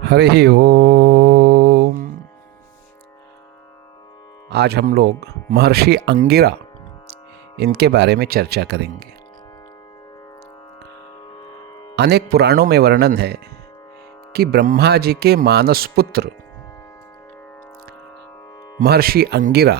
हरि ओम। आज हम लोग महर्षि अंगिरा इनके बारे में चर्चा करेंगे। अनेक पुराणों में वर्णन है कि ब्रह्मा जी के मानस पुत्र महर्षि अंगिरा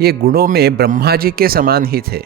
ये गुणों में ब्रह्मा जी के समान ही थे।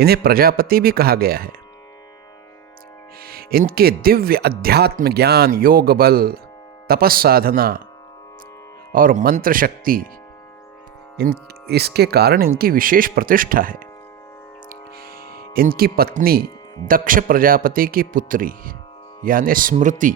इन्हें प्रजापति भी कहा गया है। इनके दिव्य अध्यात्म ज्ञान, योग बल, तपस्साधना और मंत्र शक्ति इसके कारण इनकी विशेष प्रतिष्ठा है। इनकी पत्नी दक्ष प्रजापति की पुत्री यानी स्मृति,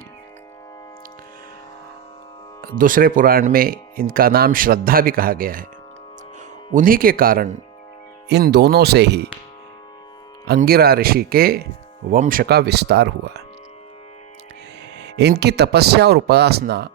दूसरे पुराण में इनका नाम श्रद्धा भी कहा गया है। उन्हीं के कारण इन दोनों से ही अंगिरा ऋषि के वंश का विस्तार हुआ। इनकी तपस्या और उपासना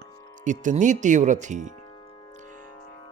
इतनी तीव्र थी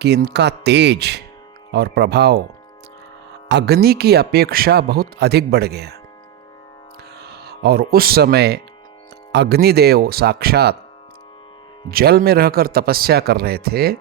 कि इनका तेज और प्रभाव अग्नि की अपेक्षा बहुत अधिक बढ़ गया। और उस समय अग्निदेव साक्षात जल में रहकर तपस्या कर रहे थे।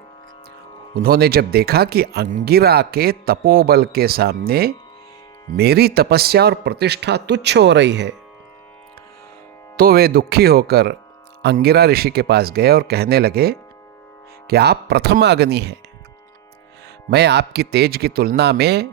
उन्होंने जब देखा कि अंगिरा के तपोबल के सामने मेरी तपस्या और प्रतिष्ठा तुच्छ हो रही है, तो वे दुखी होकर अंगिरा ऋषि के पास गए और कहने लगे कि आप प्रथम अग्नि हैं, मैं आपकी तेज की तुलना में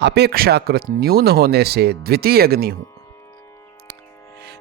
अपेक्षाकृत न्यून होने से द्वितीय अग्नि हूं।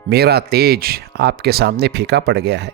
मेरा तेज आपके सामने फीका पड़ गया है,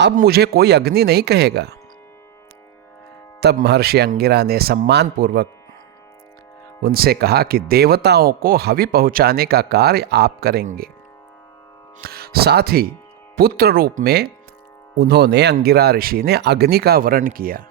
अब मुझे कोई अग्नि नहीं कहेगा। तब महर्षि अंगिरा ने सम्मानपूर्वक उनसे कहा कि देवताओं को हवि पहुंचाने का कार्य आप करेंगे। साथ ही पुत्र रूप में उन्होंने अंगिरा ऋषि ने अग्नि का वर्ण किया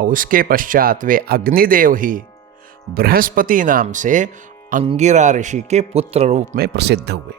और उसके पश्चात वे अग्निदेव ही बृहस्पति नाम से अंगिरा ऋषि के पुत्र रूप में प्रसिद्ध हुए।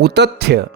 उतथ्य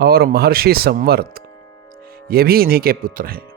और महर्षि संवर्त ये भी इन्हीं के पुत्र हैं।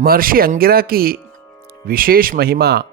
महर्षि अंगिरा की विशेष महिमा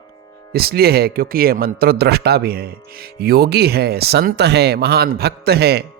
इसलिए है क्योंकि ये मंत्र दृष्टा भी हैं, योगी हैं, संत हैं, महान भक्त हैं।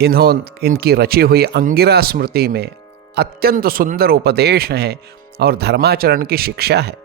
इनकी रची हुई अंगिरा स्मृति में अत्यंत सुंदर उपदेश हैं और धर्माचरण की शिक्षा है।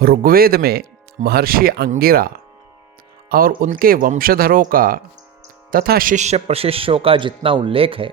ऋग्वेद में महर्षि अंगिरा और उनके वंशधरों का तथा शिष्य प्रशिष्यों का जितना उल्लेख है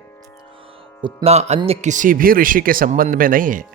उतना अन्य किसी भी ऋषि के संबंध में नहीं है।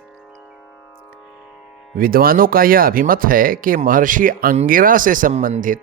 विद्वानों का यह अभिमत है कि महर्षि अंगिरा से संबंधित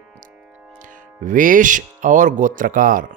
वेश और गोत्रकार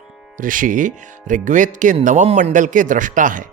ऋषि ऋग्वेद के नवम मंडल के दृष्टा हैं।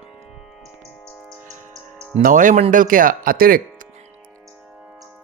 नवम मंडल के अतिरिक्त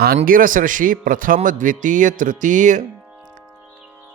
आंगिरस ऋषि प्रथम, द्वितीय, तृतीय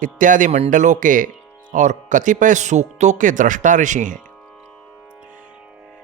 इत्यादि मंडलों के और कतिपय सूक्तों के दृष्टा ऋषि हैं,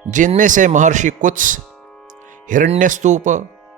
जिनमें से महर्षि कुत्स, हिरण्यस्तूप,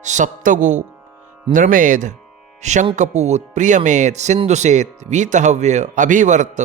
सप्तगु, नृमेध, शंकपूत, प्रियमेध, सिंधुसेत, वीतहव्य, अभिवर्त,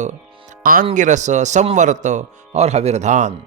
आंगिरस, संवर्त और हविर्धान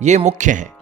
ये मुख्य हैं।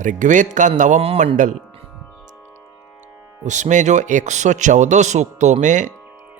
ऋग्वेद का नवम मंडल, उसमें जो 114 सूक्तों में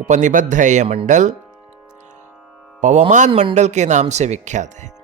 उपनिबद्ध है यह मंडल, पवमान मंडल के नाम से विख्यात है।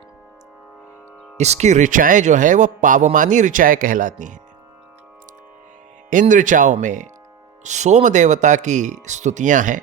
इसकी ऋचाएं जो है वह पावमानी ऋचाएं कहलाती हैं। इन ऋचाओं में सोम देवता की स्तुतियां हैं,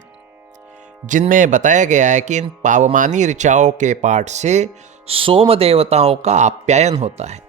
जिनमें बताया गया है कि इन पावमानी ऋचाओं के पाठ से सोम देवताओं का आप्यायन होता है।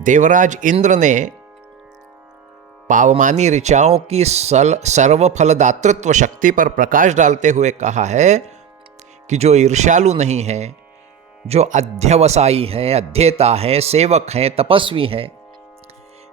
देवराज इंद्र ने पावमानी ऋचाओं की सर्वफलदातृत्व शक्ति पर प्रकाश डालते हुए कहा है कि जो ईर्ष्यालु नहीं है, जो अध्यवसायी हैं, अध्येता हैं, सेवक हैं, तपस्वी हैं,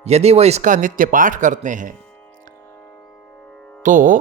यदि वह इसका नित्य पाठ करते हैं तो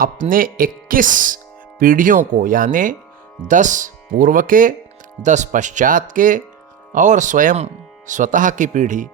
अपने 21 पीढ़ियों को यानी 10 पूर्व के, 10 पश्चात के और स्वयं स्वतः की पीढ़ी,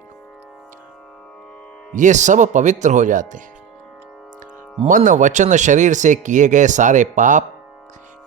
ये सब पवित्र हो जाते हैं। मन, वचन, शरीर से किए गए सारे पाप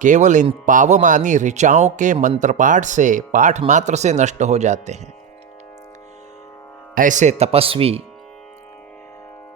केवल इन पावमानी ऋचाओं के मंत्रपाठ से, पाठ मात्र से नष्ट हो जाते हैं। ऐसे तपस्वी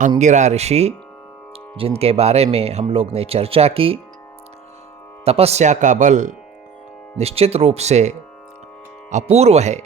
अंगिरा ऋषि, जिनके बारे में हम लोग ने चर्चा की, तपस्या का बल निश्चित रूप से अपूर्व है।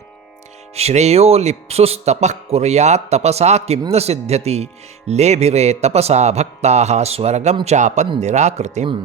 श्रेयो लिप्सुस्तपः कुर्यात् तपसा किं न सिद्ध्यति, लेभिरे तपसा भक्ताः स्वर्गम चापन निराकृतिम।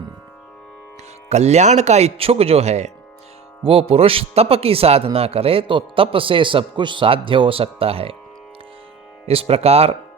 कल्याण का इच्छुक जो है वो पुरुष तप की साधना करे तो तप से सब कुछ साध्य हो सकता है। इस प्रकार